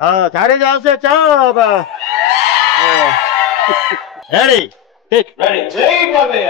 सारे जाओ से चाओ रेडी टेक रेडी जय बाबा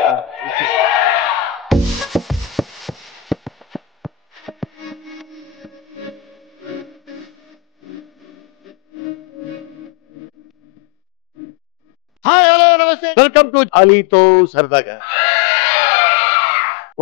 హాయ్ హలో నమస్తే వెల్కమ్ టు అలీతో సరదాగా.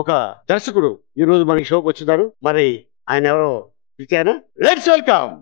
ఒక దర్శకుడు ఈ రోజు మనకి షోకి వచ్చినారు. మరి ఆయన ఎవరో పిలిచారా? Let's welcome.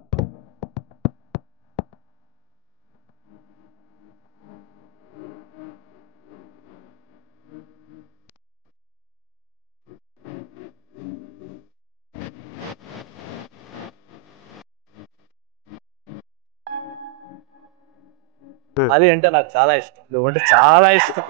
ఆలీ అంటే నాకు చాలా ఇష్టం. నువ్వంటే చాలా ఇష్టం.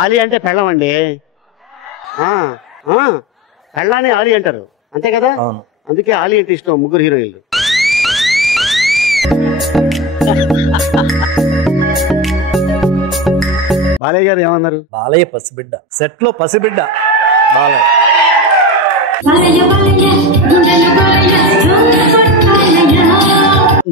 ఆలీ అంటే పెళ్ళం అండి. పెళ్ళాన్ని ఆలీ అంటారు అంతే కదా. అందుకే ఆలీ అంటే ఇష్టం ముగ్గురు హీరోయిన్లు. బాలయ్య గారు ఏమన్నారు? బాలయ్య పసిబిడ్డ, సెట్ లో పసిబిడ్డ బాలయ్య.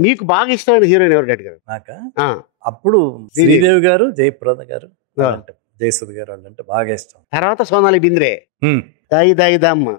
మీకు బాగా ఇష్టమైన హీరోయిన్ ఎవరు డాడీ గారు? నాక అప్పుడు శ్రీదేవి గారు, జయప్రద గారు, జయసుధ గారు వాళ్ళు అంటే బాగా ఇష్టం. తర్వాత సోనాలి బింద్రే, దాయి దాయి దామ్మ.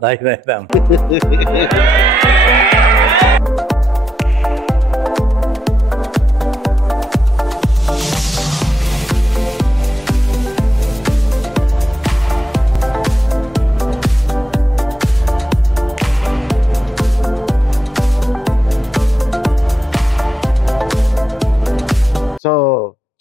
సో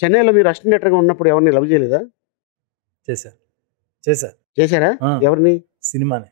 చెన్నైలో మీరు అసిస్టెంట్ డైరెక్టర్ గా ఉన్నప్పుడు ఎవరిని లవ్ చేయలేదా? చేశారా? ఎవరిని? సినిమానే.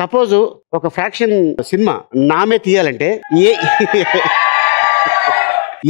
సపోజ్ ఒక ఫ్రాక్షన్ సినిమా నామే తీయాలంటే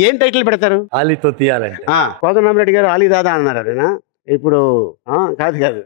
ఏం టైటిల్ పెడతారు? ఆలీతో తీయాలంటే కోదండరామిరెడ్డి గారు ఆలీ దాదా అన్నారు. అదేనా? ఇప్పుడు కాదు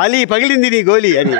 ఆలీ పగిలింది నీ గోలీ అని.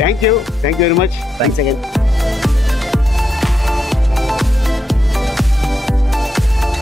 Thank you very much. Thanks again.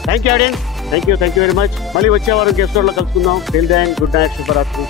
Thank you audience. Thank you very much. మళ్ళీ వచ్చే వారం ఎపిసోడ్ లో కలుసుకుందాం. Till then good night, శుభరాత్రి.